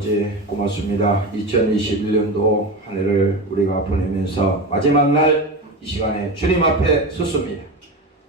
아버지 고맙습니다. 2021년도 한 해를 우리가 보내면서 마지막 날 이 시간에 주님 앞에 섰습니다.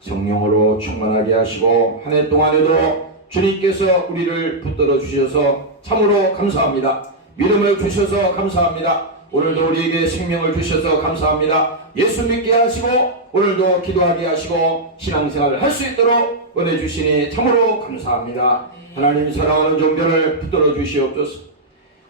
성령으로 충만하게 하시고 한 해 동안에도 주님께서 우리를 붙들어 주셔서 참으로 감사합니다. 믿음을 주셔서 감사합니다. 오늘도 우리에게 생명을 주셔서 감사합니다. 예수 믿게 하시고 오늘도 기도하게 하시고 신앙생활을 할 수 있도록 은혜 주시니 참으로 감사합니다. 하나님 사랑하는 종들을 붙들어 주시옵소서.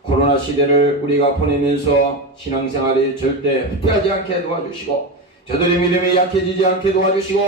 코로나 시대를 우리가 보내면서 신앙생활이 절대 후퇴하지 않게 도와주시고 저들의 믿음이 약해지지 않게 도와주시고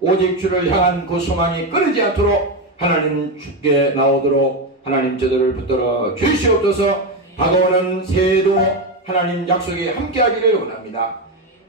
오직 주를 향한 그 소망이 끊이지 않도록 하나님 주께 나오도록 하나님 저들을 붙들어 주시옵소서. 다가오는 새해도 하나님 약속이 함께하기를 원합니다.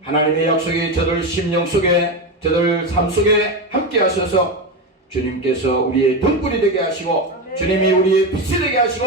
하나님의 약속이 저들 심령 속에 저들 삶 속에 함께하셔서 주님께서 우리의 등불이 되게 하시고 주님이 우리의 빛이 되게 하시고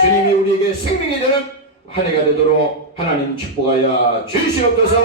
주님이 우리에게 생명이 되는 한 해가 되도록 하나님 축복하여 주시옵소서.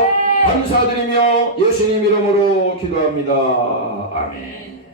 감사드리며 예수님 이름으로 기도합니다. 아멘.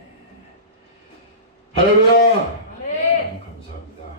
할렐루야. 아멘. 감사합니다.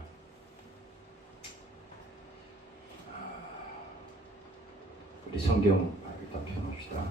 우리 성경 일단 펴놓읍시다.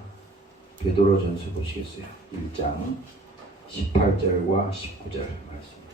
베드로전서 보시겠어요? 1장 18절과 19절 말씀.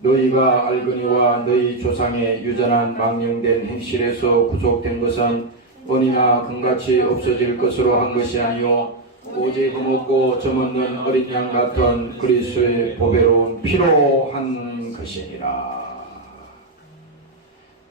너희가 알거니와 너희 조상의 유전한 망령된 행실에서 구속된 것은 은이나 금같이 없어질 것으로 한 것이 아니요 오직 흠없고 점없는 어린 양 같은 그리스도의 보배로운 피로 한 것이니라.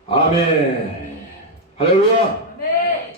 아멘. 할렐루야. 네.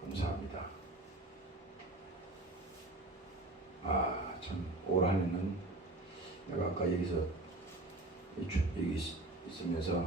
감사합니다. 참 올 한 해는 내가 아까 여기서 여기 있으면서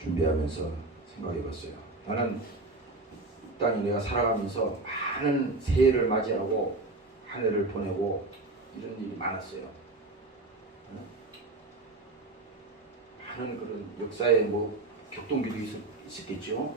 준비하면서 생각해봤어요. 나는 일단 내가 살아가면서 많은 새해를 맞이하고 한 해를 보내고 이런 일이 많았어요. 많은 그런 역사에 뭐 격동기도 있었겠죠.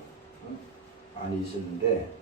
많이 있었는데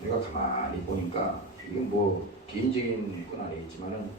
내가 가만히 보니까 이건 뭐 개인적인 건 아니겠지만은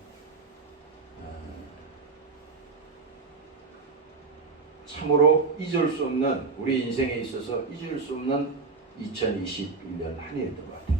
참으로 잊을 수 없는 우리 인생에 있어서 잊을 수 없는 2021년 한 해였던 것 같아요.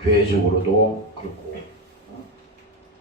교회적으로도 그렇고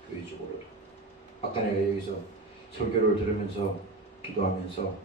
교회적으로도 아까 내가 여기서 설교를 들으면서 기도하면서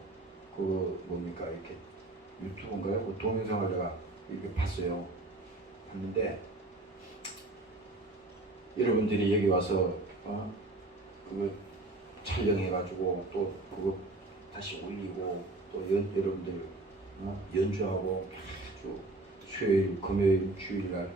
그 뭡니까 이렇게 유튜브인가요? 그 동영상을 내가 이렇게 봤어요. 봤는데 여러분들이 여기 와서 그거 촬영해가지고 또 그거 다시 올리고 또 여러분들 연주하고 아주 수요일, 금요일, 주일날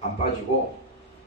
안 빠지고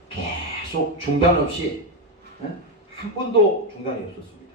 계속 중단 없이 한 번도 중단이 없었습니다.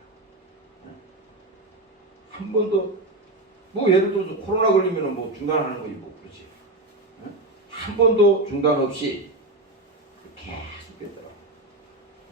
한 번도 뭐 예를 들어서 코로나 걸리면 뭐 중단하는 거 있고 그렇지. 한 번도 중단 없이 계속 됐더라고요.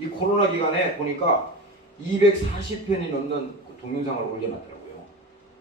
이 코로나 기간에 보니까 240편이 넘는 그 동영상을 올려놨더라고요.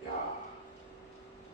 야,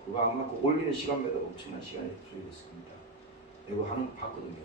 그거 아마 그 올리는 시간마다 엄청난 시간이 소요됐습니다. 내가 하는 거 봤거든요.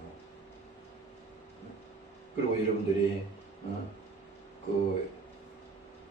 그리고 여러분들이 그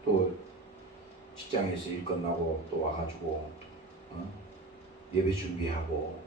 또 직장에서 일 끝나고 또 와가지고 예배 준비하고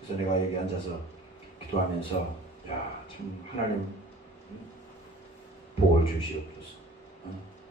그래서 내가 여기 앉아서 기도하면서 야, 참 하나님 복을 주시옵소서.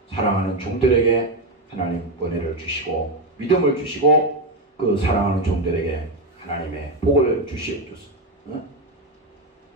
사랑하는 종들에게 하나님 은혜를 주시고 믿음을 주시고 그 사랑하는 종들에게 하나님의 복을 주시옵소서.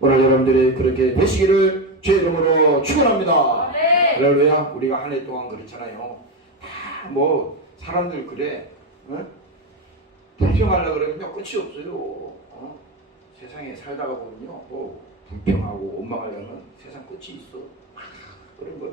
오늘 여러분들이 그렇게 되시기를 주의 이름으로 축원합니다. 할렐루야. 우리가 한 해 동안 그렇잖아요. 다 뭐 사람들 그래 불평하려고 그러면요 끝이 없어요. 세상에 살다가 보면요 뭐 불평하고 원망하려면 세상 끝이 있어. 그런 거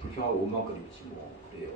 불평하고 원망거리지 뭐 그래요.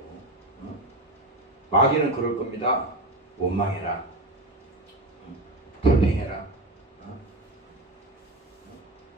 마귀는 그럴 겁니다. 원망해라, 불평해라,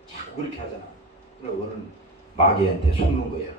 자꾸 그렇게 하잖아. 그래 너는 마귀한테 속는 거야.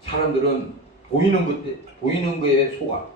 사람들은 보이는 거에 속아.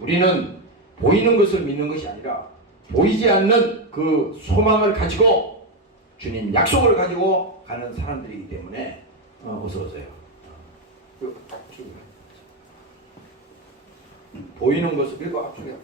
우리는 보이는 것을 믿는 것이 아니라 보이지 않는 그 소망을 가지고 주님 약속을 가지고 가는 사람들이기 때문에 어서 오세요. 보이는 것을 밀고 앞쪽에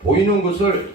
보이는 것을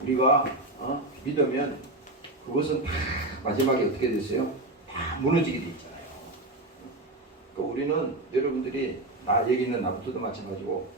우리가 믿으면 그것은 다 마지막에 어떻게 됐어요? 다 무너지게 돼 있잖아요. 그러니까 우리는 여러분들이 나 얘기는 나부터도 마찬가지고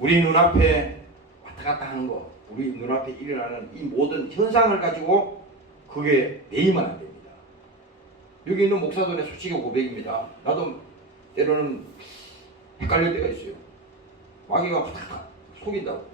우리 눈앞에 왔다 갔다 하는 거, 우리 눈앞에 일어나는 이 모든 현상을 가지고 그게 매이면 안 됩니다. 여기 있는 목사들의 솔직히 고백입니다. 나도 때로는 헷갈릴 때가 있어요. 마귀가 왔다 속인다고,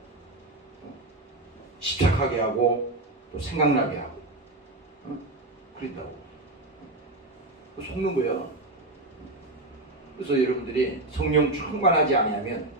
집착하게 하고 또 생각나게 하고 그런다고 속는 거야. 그래서 여러분들이 성령 충만하지 않으면,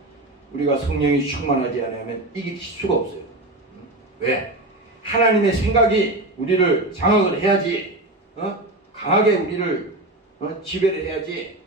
우리가 성령이 충만하지 않으면 이길 수가 없어요. 왜? 하나님의 생각이 우리를 장악을 해야지, 강하게 우리를 지배를 해야지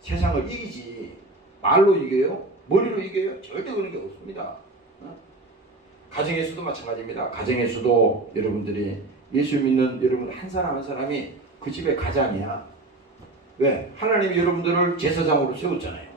세상을 이기지. 말로 이겨요? 머리로 이겨요? 절대 그런 게 없습니다. 가정에서도 마찬가지입니다. 가정에서도 여러분들이 예수 믿는 여러분 한 사람 한 사람이 그 집의 가장이야. 왜? 하나님이 여러분들을 제사장으로 세웠잖아요.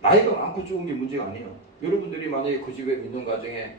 나이가 많고 적은 게 문제가 아니에요. 여러분들이 만약에 그 집에 믿는 가정에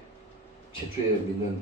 최초에 믿는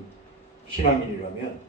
신앙인이라면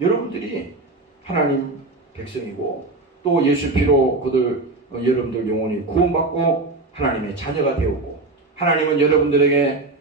여러분들이 하나님 백성이고 또 예수 피로 그들 여러분들 영혼이 구원받고 하나님의 자녀가 되었고, 하나님은 여러분들에게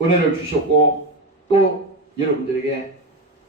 은혜를 주셨고 또 여러분들에게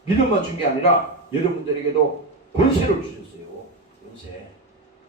믿음만 준 게 아니라 여러분들에게도 권세를 주셨어요. 권세.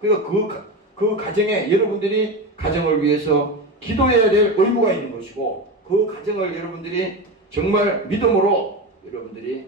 그러니까 그 가정에 여러분들이 가정을 위해서 기도해야 될 의무가 있는 것이고, 그 가정을 여러분들이 정말 믿음으로 여러분들이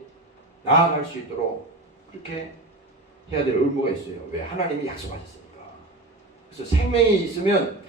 나아갈 수 있도록 그렇게 해야 될 의무가 있어요. 왜? 하나님이 약속하셨으니까. 그래서 생명이 있으면,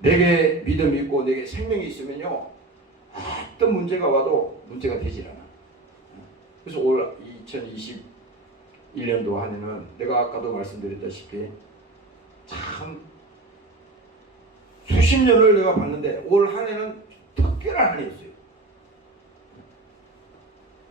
내게 믿음이 있고 내게 생명이 있으면요, 어떤 문제가 와도 문제가 되질 않아. 그래서 올 2021년도 한 해는 내가 아까도 말씀드렸다시피 참 수십 년을 내가 봤는데 올 한 해는 특별한 한 해였어요.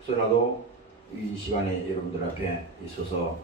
그래서 나도 이 시간에 여러분들 앞에 있어서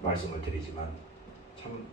말씀을 드리지만 참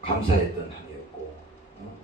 감사했던 한 해였고,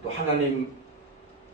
또 하나님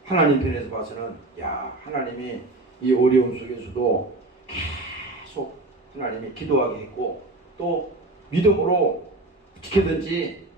편에서 봐서는 하나님이 이 어려움 속에서도 계속 하나님이 기도하게 했고 또 믿음으로 어떻게든지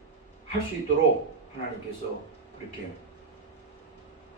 할 수 있도록 하나님께서 그렇게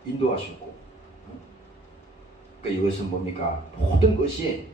인도하셨고, 그러니까 이것은 뭡니까? 모든 것이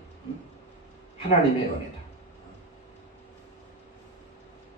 하나님의 은혜다.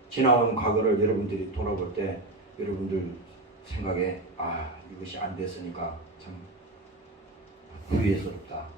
지나온 과거를 여러분들이 돌아볼 때 여러분들 생각에 이것이 안 됐으니까 참 후회스럽다,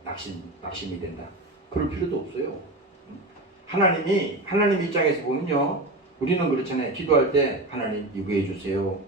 낙심이 된다, 그럴 필요도 없어요. 하나님 입장에서 보면요, 우리는 그렇잖아요. 기도할 때 하나님 이거 해주세요,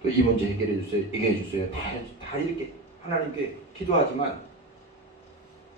또 이 문제 해결해 주세요, 이거 해주세요, 다 이렇게 하나님께 기도하지만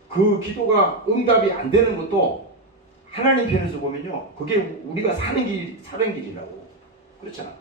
그 기도가 응답이 안 되는 것도 하나님 편에서 보면요, 그게 우리가 사는 길이라고. 그렇잖아.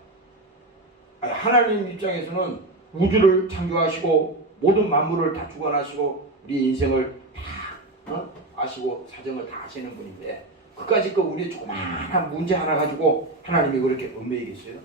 하나님 입장에서는 우주를 창조하시고 모든 만물을 다 주관하시고 우리 인생을 다 아시고 사정을 다 아시는 분인데, 그까짓 거 우리 조그마한 문제 하나 가지고 하나님이 그렇게 얽매이겠어요?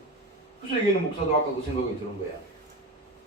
그래서 여기는 목사도 아까 그 생각이 드는 거야.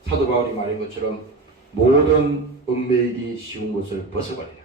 사도 바울이 말한 것처럼 모든 얽매이기 쉬운 것을 벗어버려요.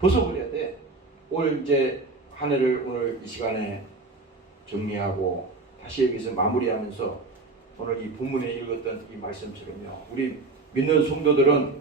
벗어버려야 돼. 오늘 이제 한 해를 오늘 이 시간에 정리하고 다시 여기서 마무리하면서 오늘 이 본문에 읽었던 이 말씀처럼요, 우리 믿는 성도들은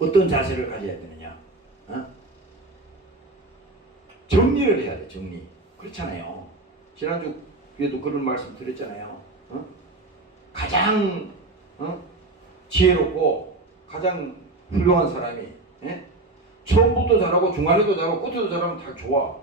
어떤 자세를 가져야 되느냐? 정리를 해야 돼. 정리. 그렇잖아요. 지난주에도 그런 말씀 드렸잖아요. 가장 지혜롭고 가장 훌륭한 사람이 처음부터 잘하고 중간에도 잘하고 끝에도 잘하면 다 좋아.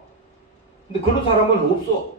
근데 그런 사람은 없어.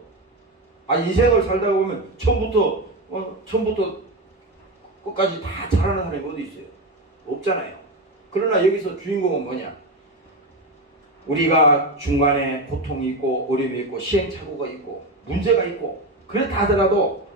인생을 살다 보면 처음부터 끝까지 다 잘하는 사람이 어디 있어요? 없잖아요. 그러나 여기서 주인공은 뭐냐? 우리가 중간에 고통이 있고 어려움이 있고 시행착오가 있고 문제가 있고 그렇다 하더라도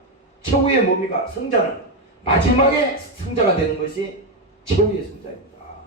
최후의 뭡니까? 성자는 마지막에 성자가 되는 것이 최후의 성자입니다.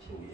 최후의.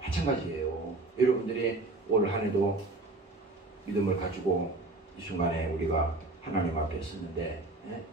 마찬가지예요. 여러분들이 올 한 해도 믿음을 가지고 이 순간에 우리가 하나님 앞에 섰는데, 예?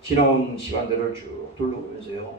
지나온 시간들을 쭉 둘러보면서요,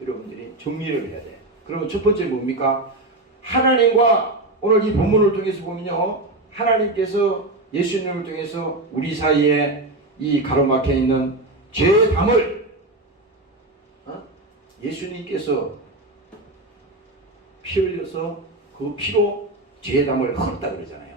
여러분들이 정리를 해야 돼. 그러면 첫 번째 뭡니까? 하나님과 오늘 이 본문을 통해서 보면요, 하나님께서 예수님을 통해서 우리 사이에 이 가로막혀 있는 죄의 담을 예수님께서 피 흘려서 그 피로 죄의 담을 헐었다 그러잖아요.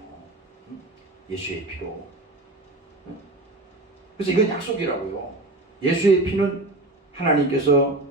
예수의 피로. 그래서 이건 약속이라고요. 예수의 피는 하나님께서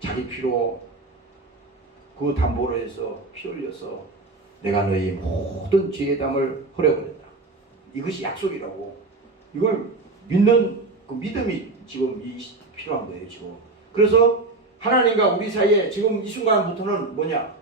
자기 피로 그 담보로 해서 피 흘려서 내가 너희 모든 죄의 담을 헐어버렸다. 이것이 약속이라고. 이걸 믿는 그 믿음이 지금 필요한 거예요, 지금. 그래서 하나님과 우리 사이에 지금 이 순간부터는 뭐냐?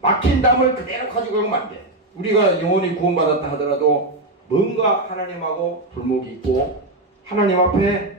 막힌 담을 그대로 가지고 가면 안 돼. 우리가 영원히 구원받았다 하더라도 뭔가 하나님하고 불목이 있고 하나님 앞에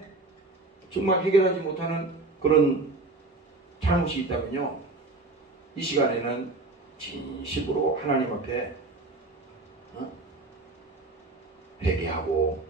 정말 해결하지 못하는 그런 잘못이 있다면요, 이 시간에는 진심으로 하나님 앞에 회개하고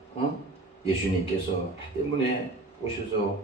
예수님께서 나 때문에 오셔서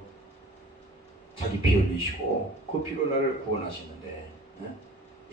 자기 피 흘리시고 그 피로 나를 구원하시는데,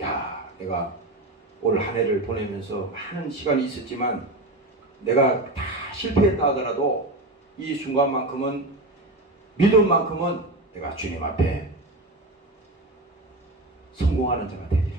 야, 내가 올 한 해를 보내면서 많은 시간이 있었지만 내가 다 실패했다 하더라도 이 순간만큼은, 믿음만큼은 내가 주님 앞에 성공하는 자가 되리라.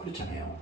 그렇잖아요.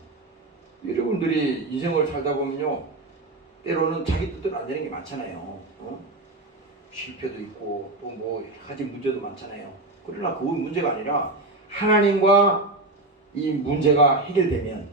여러분들이 인생을 살다 보면요, 때로는 자기 뜻대로 안 되는 게 많잖아요. 실패도 있고 또 뭐 여러 가지 문제도 많잖아요. 그러나 그건 문제가 아니라 하나님과 이 문제가 해결되면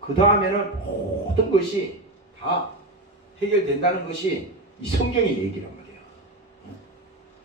그 다음에는 모든 것이 다 해결된다는 것이 이 성경의 얘기란 말이에요.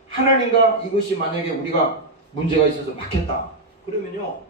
하나님과 이것이 만약에 우리가 문제가 있어서 막혔다 그러면요,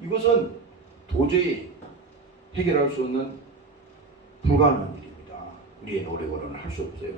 이것은 도저히 해결할 수 없는 불가능한 일입니다. 우리의 노력으로는 할 수 없어요.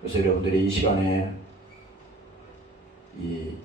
그래서 여러분들이 이 시간에 이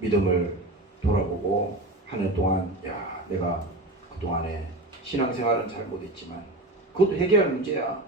믿음을 돌아보고 한 해 동안, 야, 내가 그동안에 신앙생활은 잘 못했지만 그것도 해결할 문제야.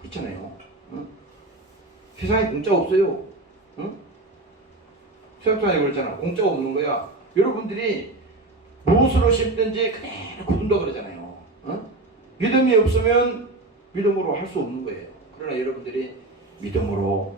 그렇잖아요. 세상에 공짜 없어요. 세상에 그랬잖아. 공짜 없는 거야. 여러분들이 무엇으로 심든지 그대로 거둔다 그러잖아요. 믿음이 없으면 믿음으로 할 수 없는 거예요. 그러나 여러분들이 믿음으로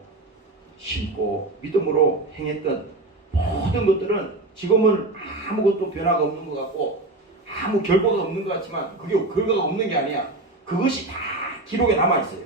심고 믿음으로 행했던 모든 것들은 지금은 아무것도 변화가 없는 것 같고 아무 결과가 없는 것 같지만 그게 결과가 없는 게 아니야. 그것이 다 기록에 남아있어요.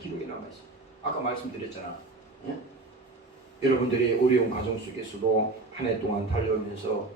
기록에 남아있어요. 아까 말씀드렸잖아. 예? 여러분들이 어려운 가정 속에서도 한 해 동안 달려오면서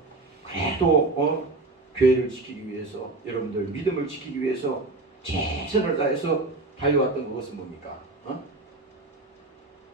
그래도 교회를 지키기 위해서, 여러분들 믿음을 지키기 위해서 최선을 다해서 달려왔던 그것은 뭡니까?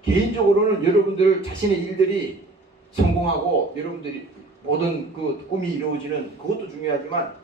개인적으로는 여러분들 자신의 일들이 성공하고 여러분들이 모든 그 꿈이 이루어지는 그것도 중요하지만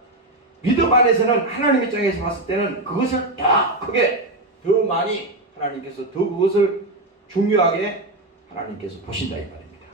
믿음 안에서는 하나님 입장에서 봤을 때는 그것을 더 크게, 더 많이 하나님께서 더 그것을 중요하게 하나님께서 보신다 이 말입니다.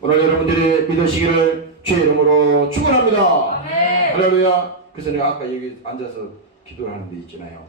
오늘 여러분들이 믿으시기를 주의 이름으로 축원합니다. 할렐루야. 그래서 내가 아까 여기 앉아서 기도를 하는 데 있잖아요.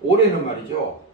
올해는 말이죠,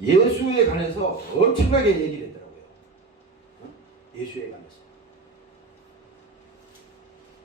예수에 관해서 엄청나게 얘기를 했더라고요. 예수에 관해서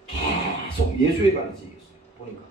계속 예수에 관해서 얘기했어요. 보니까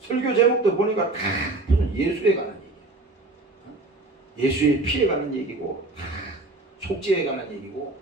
설교 제목도 보니까 다 무슨 예수에 관한 얘기예요. 예수의 피에 관한 얘기고 속죄에 관한 얘기고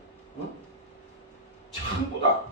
전부 다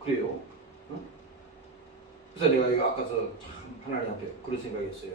그래요. 그래서 내가 이거 아까서 참 하나님 앞에 그런 생각했어요.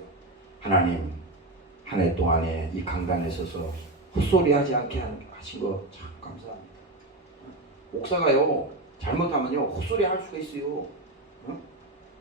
하나님, 한 해 동안에 이 강단에 서서 헛소리하지 않게 하신 거 참 감사합니다. 목사가요, 잘못하면요 헛소리 할 수가 있어요.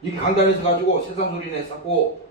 이 강단에서 가지고 세상 소리내 쌓고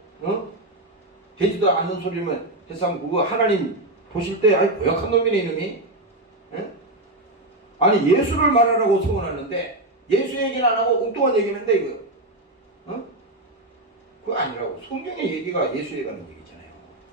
되지도 않는 소리면 세상 그거 하나님 보실 때 아이 고약한 놈이네 이놈이. 아니 예수를 말하라고 소원하는데 예수 얘기는 안 하고 엉뚱한 얘기는 한다 이거요. 어? 그거 아니라고. 성경의 얘기가 예수에 관한 얘기잖아요.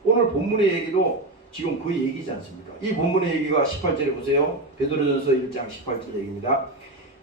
오늘 본문의 얘기도 지금 그 얘기지 않습니까? 이 본문의 얘기가 18절에 보세요. 베드로전서 1장 18절 얘기입니다.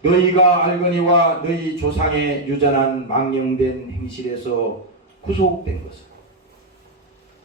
너희가 알거니와 너희 조상의 유전한 망령된 행실에서 구속된 것은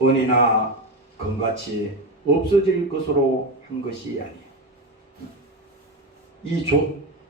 은이나 금같이 없어질 것으로 한 것이 아니에요.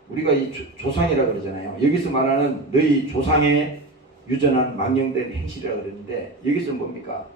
우리가 이 조상이라 그러잖아요. 여기서 말하는 너희 조상의 유전한 망령된 행실이라 그러는데 여기서 뭡니까?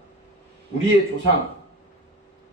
우리의 조상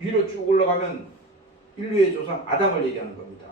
위로 쭉 올라가면 인류의 조상 아담을 얘기하는 겁니다.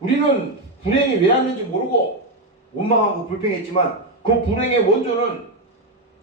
우리는 불행이 왜 왔는지 모르고 원망하고 불평했지만 그 불행의 원조는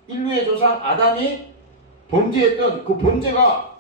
인류의 조상 아담이 범죄했던 그 범죄가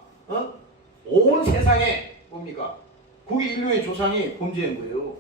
온 세상에 뭡니까? 그게 인류의 조상이 범죄한 거예요.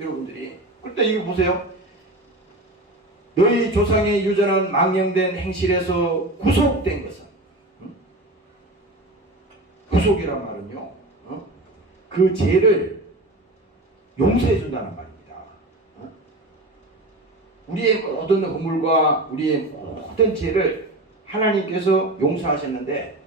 여러분들이. 그때 이거 보세요. 너희 조상의 유전한 망령된 행실에서 구속된 것은 구속이란 말은요. 그 죄를 용서해 준다는 말입니다. 우리의 모든 허물과 우리의 모든 죄를 하나님께서 용서하셨는데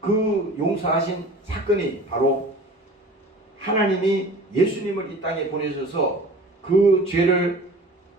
그 용서하신 사건이 바로 하나님이 예수님을 이 땅에 보내셔서 그 죄를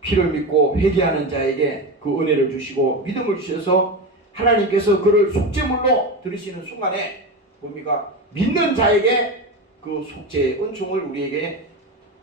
피를 믿고 회개하는 자에게 그 은혜를 주시고 믿음을 주셔서 하나님께서 그를 속죄물로 들으시는 순간에 뭡니까? 믿는 자에게 그 속죄의 은총을 우리에게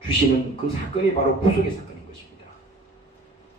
주시는 그 사건이 바로 구속의 사건인 것입니다.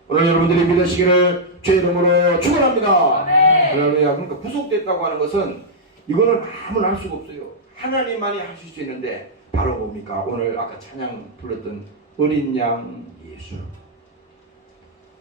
오늘 여러분들이 믿으시기를 주의 이름으로 축원합니다. 할렐루야. 그러니까 구속됐다고 하는 것은 이거는 아무나 할 수가 없어요. 하나님만이 하실 수 있는데 바로 뭡니까? 오늘 아까 찬양 불렀던 어린 양 예수.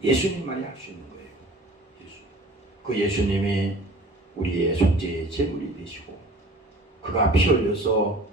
예수님만이 할 수 있는 거예요. 예수. 그 예수님이 우리의 속죄의 제물이 되시고 그가 피 흘려서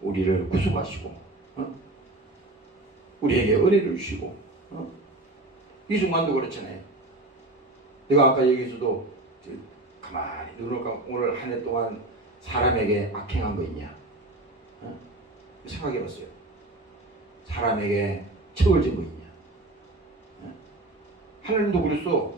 우리를 구속하시고 우리에게 은혜를 주시고 이 순간도 그렇잖아요. 내가 아까 얘기해서도 가만히 눈을 감고 오늘 한 해 동안 사람에게 악행한 거 있냐? 생각해봤어요. 사람에게 책을 진 거 있냐? 하나님도 그랬어.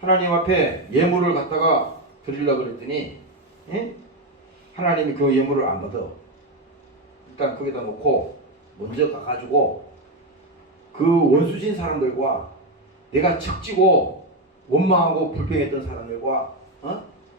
하나님 앞에 예물을 갖다가 드리려고 그랬더니 하나님이 그 예물을 안 받아. 일단 거기다 놓고 먼저 가가지고 그 원수진 사람들과 내가 척지고 원망하고 불평했던 사람들과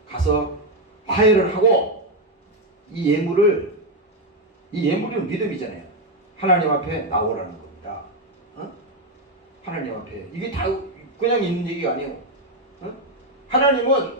가서 화해를 하고 이 예물은 믿음이잖아요. 하나님 앞에 나오라는 겁니다. 하나님 앞에 이게 다 그냥 있는 얘기가 아니에요. 하나님은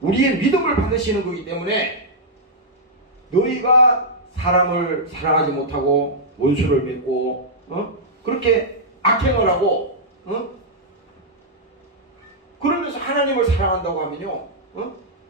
우리의 믿음을 받으시는 거기 때문에 너희가 사람을 사랑하지 못하고 원수를 맺고 그렇게 악행을 하고 그러면서 하나님을 사랑한다고 하면요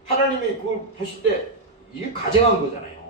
하나님이 그걸 보실 때 이게 가증한 거잖아요.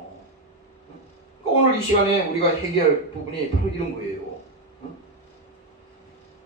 그러니까 오늘 이 시간에 우리가 해결할 부분이 바로 이런 거예요.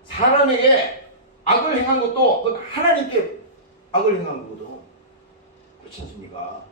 사람에게 악을 행한 것도 그건 하나님께 악을 행한 거거든. 그렇지 않습니까?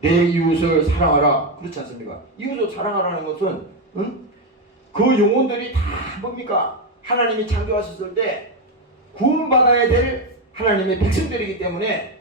내 이웃을 사랑하라. 그렇지 않습니까? 이웃을 사랑하라는 것은 그 영혼들이 다 뭡니까? 하나님이 창조하셨을 때 구원받아야 될 하나님의 백성들이기 때문에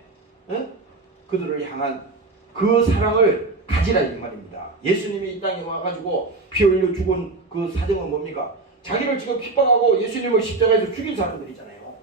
그들을 향한 그 사랑을 가지라 이 말입니다. 예수님이 이 땅에 와가지고 피 흘려 죽은 그 사정은 뭡니까? 자기를 지금 핍박하고 예수님을 십자가에서 죽인 사람들이잖아요.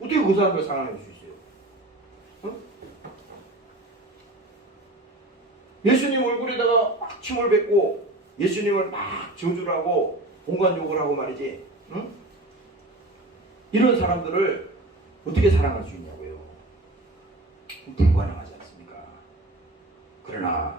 어떻게 그 사람을 사랑할 수 있어요? 예수님 얼굴에다가 막 침을 뱉고 예수님을 막 저주를 하고 온갖 욕을 하고 말이지. 이런 사람들을 어떻게 사랑할 수 있냐고요. 불가능하지 않습니까? 그러나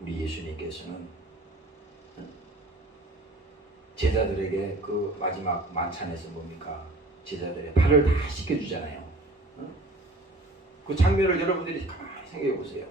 우리 예수님께서는 제자들에게 그 마지막 만찬에서 뭡니까? 제자들의 발을 다 씻겨주잖아요. 그 장면을 여러분들이 가만히 생각해 보세요.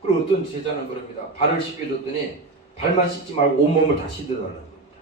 그리고 어떤 제자는 그럽니다. 발을 씻겨줬더니 발만 씻지 말고 온몸을 다 씻어달라는 겁니다.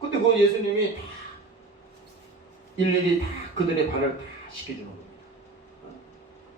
근데 그 예수님이 다 일일이 다 그들의 발을 다 씻겨주는 겁니다.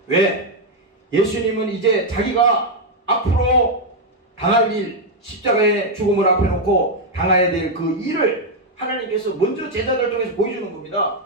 왜? 예수님은 이제 자기가 앞으로 당할 일, 십자가의 죽음을 앞에 놓고 당해야 될 그 일을 하나님께서 먼저 제자들을 통해서 보여주는 겁니다.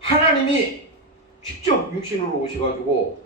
하나님이 직접 육신으로 오셔가지고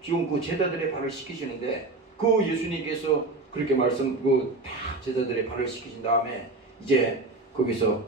지금 그 제자들의 발을 씻기시는데, 그 예수님께서 그렇게 다 제자들의 발을 씻기신 다음에 이제 거기서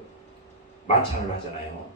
만찬을 하잖아요.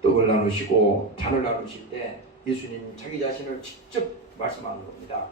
떡을 나누시고 잔을 나누실 때 예수님 자기 자신을 직접 말씀하는 겁니다.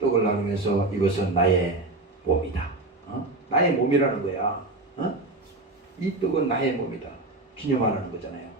떡을 나누면서 이것은 나의 몸이다. 나의 몸이라는 거야. 이 떡은 나의 몸이다. 기념하라는 거잖아요.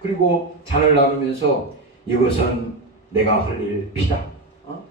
그리고 잔을 나누면서 이것은 내가 흘릴 피다.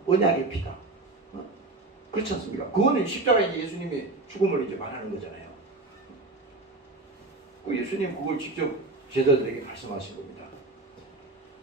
언약의 피다. 그렇지 않습니까? 그거는 십자가에 예수님의 죽음을 이제 말하는 거잖아요. 그 예수님 그걸 직접 제자들에게 말씀하신 겁니다.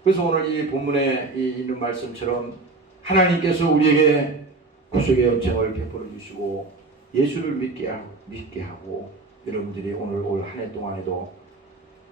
그래서 오늘 이 본문에 있는 말씀처럼 하나님께서 우리에게 구속의 은총을 베풀어 주시고 예수를 믿게 하고 여러분들이 오늘 올 한 해 동안에도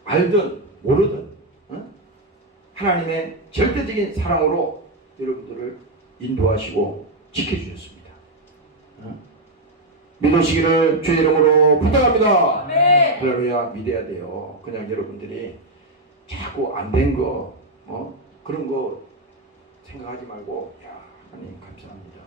알든 모르든 하나님의 절대적인 사랑으로 여러분들을 인도하시고 지켜주셨습니다. 믿으시기를 주의 이름으로 부탁합니다. 할렐루야. 믿어야 돼요. 그냥 여러분들이 자꾸 안 된 거 그런 거 생각하지 말고, 야 하나님 감사합니다.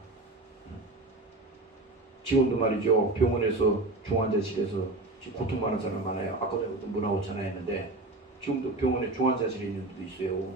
지금도 말이죠, 병원에서 중환자실에서 지금 고통받는 사람 많아요. 아까 전에 어떤 분하고 전화했는데 지금도 병원에 중환자실에 있는 분도 있어요.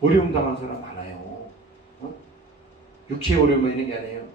어려움 당한 사람 많아요. 육체의 어려움만 있는 게 아니에요.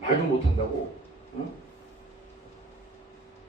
말도 못한다고.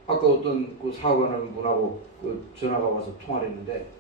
아까 어떤 그 사업하는 분하고 그 전화가 와서 통화를 했는데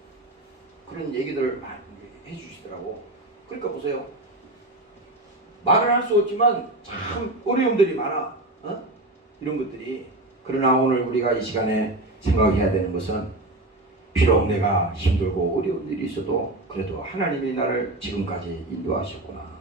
그런 얘기들을 많이 해주시더라고. 그러니까 보세요. 말을 할 수 없지만 참 어려움들이 많아. 이런 것들이. 그러나 오늘 우리가 이 시간에 생각해야 되는 것은, 비록 내가 힘들고 어려운 일이 있어도 그래도 하나님이 나를 지금까지 인도하셨구나.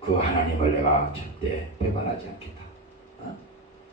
그 하나님을 내가 절대 배반하지 않겠다.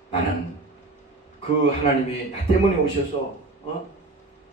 나는 그 하나님이 나 때문에 오셔서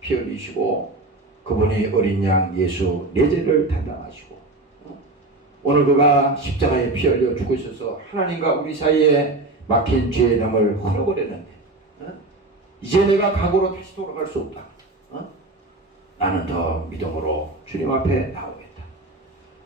피 흘리시고 그분이 어린 양 예수 내 죄를 담당하시고 오늘 그가 십자가에 피 흘려 죽으셔서 하나님과 우리 사이에 막힌 죄의 담을 흘려버렸는데 이제 내가 각오로 다시 돌아갈 수 없다. 나는 더 믿음으로 주님 앞에 나오겠다.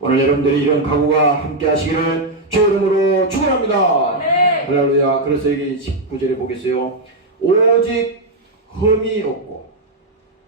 오늘 여러분들이 이런 각오가 함께 하시기를 주의 이름으로 축원합니다. 할렐루야. 그래서 여기 19절에 보겠어요. 오직 흠이 없고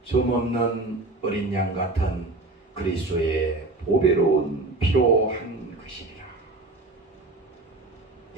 점없는 어린 양 같은 그리스도의 보배로운 피로 한 것이니라.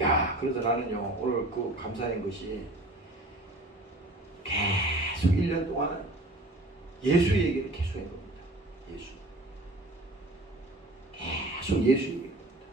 야, 그래서 나는요 오늘 그 감사한 것이 계속 1년 동안 예수 얘기를 계속 한 겁니다. 예수. 계속 예수 얘기를 합니다.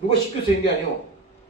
누가 시켜서 한 게 아니에요.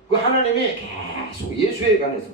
그 하나님이 계속 예수에 관해서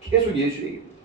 계속 예수 얘기입니다.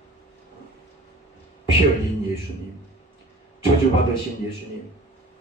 피 흘린 예수님, 저주받으신 예수님,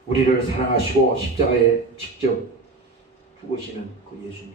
우리를 사랑하시고 십자가에 직접 죽으시는 그 예수님.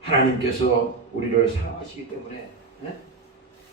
하나님께서 우리를 사랑하시기 때문에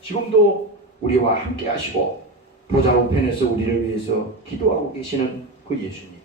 지금도 우리와 함께 하시고 보좌 우편에서 우리를 위해서 기도하고 계시는 그 예수님.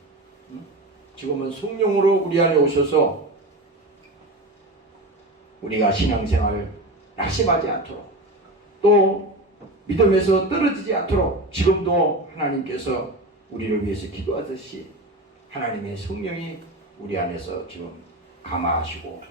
지금은 성령으로 우리 안에 오셔서 우리가 신앙생활 낙심하지 않도록 또 믿음에서 떨어지지 않도록 지금도 하나님께서 우리를 위해서 기도하듯이 하나님의 성령이 우리 안에서 지금 감화하시고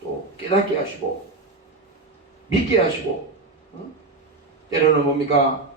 또 깨닫게 하시고 믿게 하시고 때로는 뭡니까?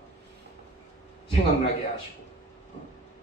생각나게 하시고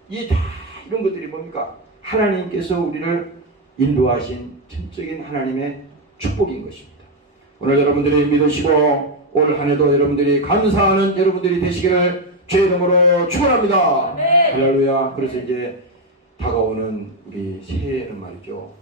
이런 것들이 뭡니까? 하나님께서 우리를 인도하신 전적인 하나님의 축복인 것입니다. 오늘 여러분들이 믿으시고 올 한 해도 여러분들이 감사하는 여러분들이 되시기를 주의 이름으로 축원합니다. 할렐루야. 그래서 이제 다가오는 우리 새해에는 말이죠.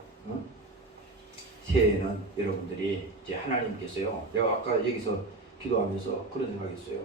새해에는 여러분들이 이제 하나님께서요. 내가 아까 여기서 기도하면서 그런 생각했어요.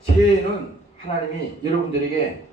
새해에는 하나님이 여러분들에게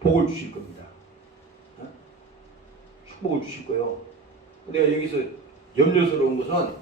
복을 주실 겁니다. 축복을 주실 거예요. 내가 여기서 염려스러운 것은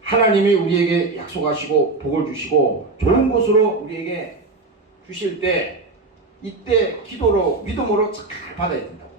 하나님이 우리에게 약속하시고 복을 주시고 좋은 것으로 우리에게 주실 때 이때 기도로 믿음으로 잘 받아야 된다고.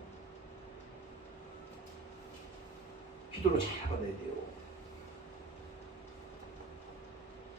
기도로 잘 받아야 돼요.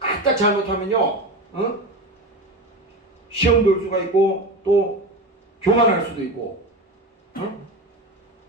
까딱 잘못하면요, 시험도 올 수가 있고 또 교만할 수도 있고,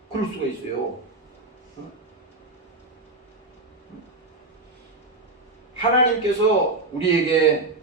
그럴 수가 있어요. 하나님께서 우리에게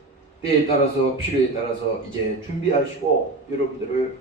때에 따라서 필요에 따라서 이제 준비하시고 여러분들을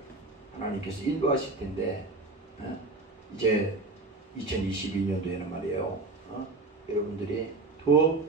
하나님께서 인도하실 텐데, 이제 2022년도에는 말이에요, 여러분들이 더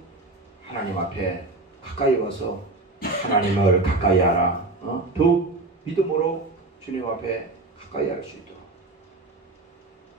하나님 앞에 가까이 와서 하나님을 가까이 하라, 더욱 믿음으로 주님 앞에 가까이 할 수 있도록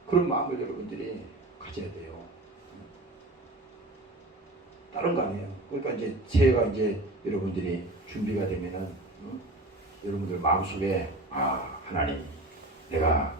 그런 마음을 여러분들이 가져야 돼요. 다른 거 아니에요. 그러니까 이제 새해가 이제 여러분들이 준비가 되면은 여러분들 마음속에 하나님, 내가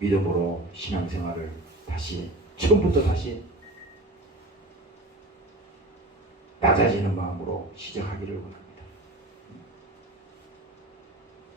믿음으로 신앙생활을 다시 처음부터 다시 낮아지는 마음으로 시작하기를 원합니다.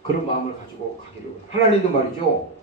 그런 마음을 가지고 가기를 원합니다. 하나님도 말이죠,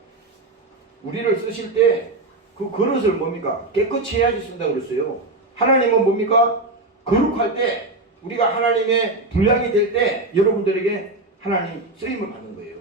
우리를 쓰실 때 그 그릇을 뭡니까? 깨끗이 해야지 쓴다 그랬어요. 하나님은 뭡니까? 거룩할 때, 우리가 하나님의 분량이 될 때 여러분들에게 하나님 쓰임을 받는 거예요.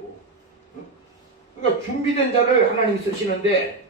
그러니까 준비된 자를 하나님이 쓰시는데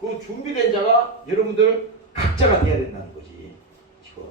그 준비된 자가 여러분들 각자가 돼야 된다는 거지. 지금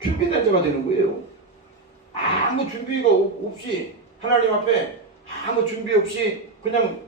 준비된 자가 되는 거예요. 아무 준비가 없이 하나님 앞에 아무 준비 없이 그냥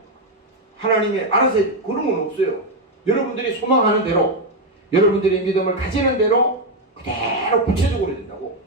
하나님이 알아서 그런 건 없어요. 여러분들이 소망하는 대로, 여러분들이 믿음을 가지는 대로 그대로 구체적으로 된다고.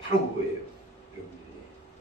바로 그거예요. 여러분들이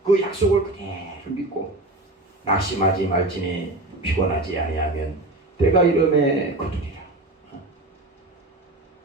그 약속을 그대로 믿고 낙심하지 말지니 피곤하지 아니하면 때가 이름에 거두리라.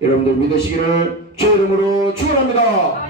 여러분들 믿으시기를 주 이름으로 축원합니다.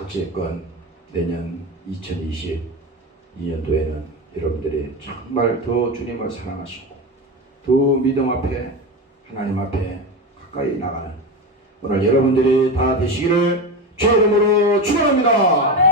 어쨌건 내년 2022년도에는 여러분들이 정말 더 주님을 사랑하시고 더 믿음 앞에 하나님 앞에 가까이 나가는 오늘 여러분들이 다 되시기를 주 이름으로 축원합니다. 이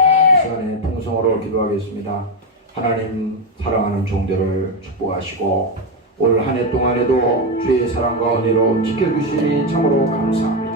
시간에 통성으로 기도하겠습니다. 하나님, 사랑하는 종들을 축복하시고 올 한 해 동안에도 주의 사랑과 은혜로 지켜주시니 참으로 감사합니다.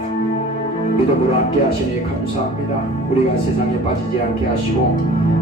믿음으로 함께 하시니 감사합니다. 우리가 세상에 빠지지 않게 하시고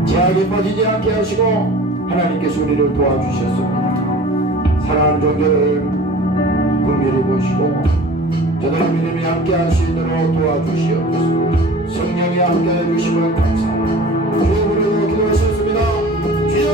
제약에 빠지지 않게 하시고 하나님께서 우리를 도와주셨습니다. 사랑하는 종들을 긍휼히 보시고 저들의 믿음이 함께 할 수 있도록 도와주시옵소서. 성령이 함께 해주심을 감사합니다. 주님으로 기도하셨습니다. 주여!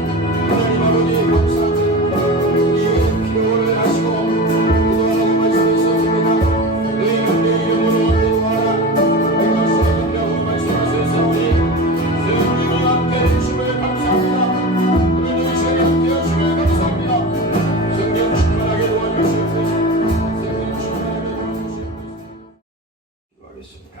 기도하겠습니다.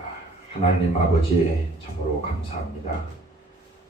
하나님 아버지 참으로 감사합니다.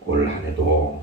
올 한 해도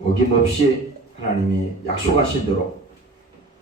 어김없이 하나님이 약속하신 대로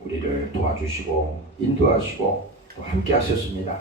우리를 도와주시고 인도하시고 또 함께 하셨습니다.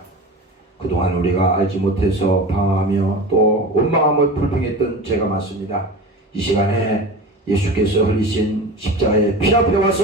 그동안 우리가 알지 못해서 방황하며 또 원망하며 불평했던 죄가 많습니다. 이 시간에 예수께서 흘리신 십자가의 피 앞에 와서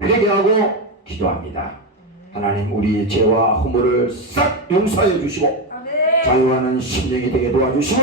회개하고 기도합니다. 하나님 우리 죄와 허물을 싹 용서해 주시고 자유하는 심령이 되게 도와주시고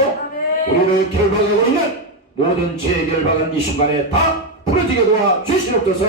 우리를 결박하고 있는 모든 죄의 결박은 이 순간에 다 풀어지게 도와주시옵소서.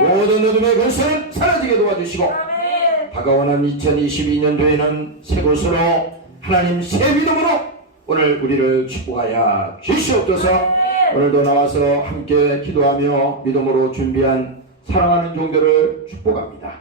모든 어둠의 권세는 사라지게 도와주시고 다가오는 2022년도에는 새 것으로 하나님 새 믿음으로 오늘 우리를 축복하여 주시옵소서. 오늘도 나와서 함께 기도하며 믿음으로 준비한 사랑하는 종들을 축복합니다.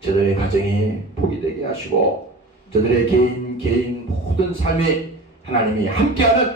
저들의 가정이 복이 되게 하시고 저들의 개인 모든 삶이 하나님이 함께하는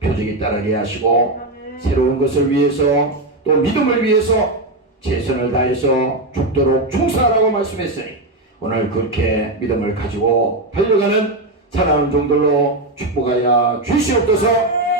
표적이 따르게 하시고 새로운 것을 위해서 또 믿음을 위해서 최선을 다해서 죽도록 충성하라고 말씀했으니 오늘 그렇게 믿음을 가지고 달려가는 사랑하는 종들로 축복하여 주시옵소서.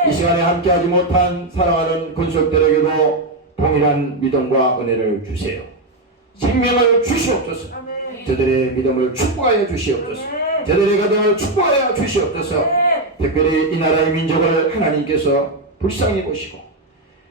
이 시간에 함께하지 못한 사랑하는 권속들에게도 동일한 믿음과 은혜를 주세요. 생명을 주시옵소서. 저들의 믿음을 축복하여 주시옵소서. 저들의 가정을 축복하여 주시옵소서. 특별히 이 나라의 민족을 하나님께서 불쌍히 보시고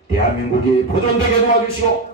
대한민국이 보존되게 도와주시고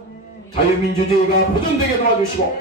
자유민주주의가 보존되게 도와주시고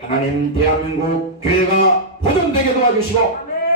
하나님 대한민국 교회가 보존되게 도와주시고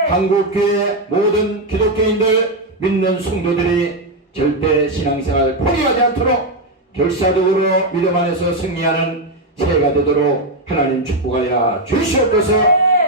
한국교회 모든 기독교인들 믿는 성도들이 절대 신앙생활 포기하지 않도록 결사적으로 믿음 안에서 승리하는 새해가 되도록 하나님 축복하여 주시옵소서.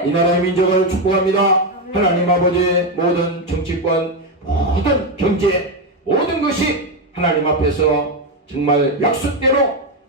이 나라의 민족을 축복합니다. 하나님 아버지 모든 정치권 모든 경제 모든 것이 하나님 앞에서 정말 약속대로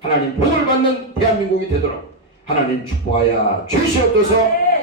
하나님 복을 받는 대한민국이 되도록 하나님 축복하여 주시옵소서.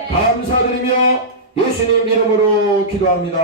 감사드리며 예수님 이름으로 기도합니다.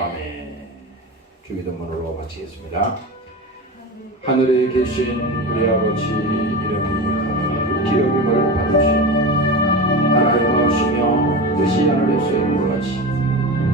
아멘. 주 기도문으로 마치겠습니다. 하늘에 계신 우리 아버지 이름이 기억임을 받으시오. 나라의 마으시며 뜻이 하늘에서 이룬 것 같이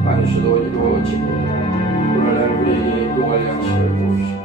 땅에서도 이루어지니 오늘날 우리에게 용할 양식을 주옵시고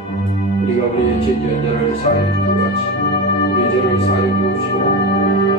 우리가 우리의 죄지은 자를 사하여 준 것 같이 우리 죄를 사하여 주옵시고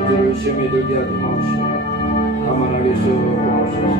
우리를 시험에 들게 하지 마옵시며 다만 악에서 구하옵소서.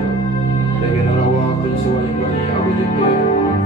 내게 나라와 근세와 영광이 아버지께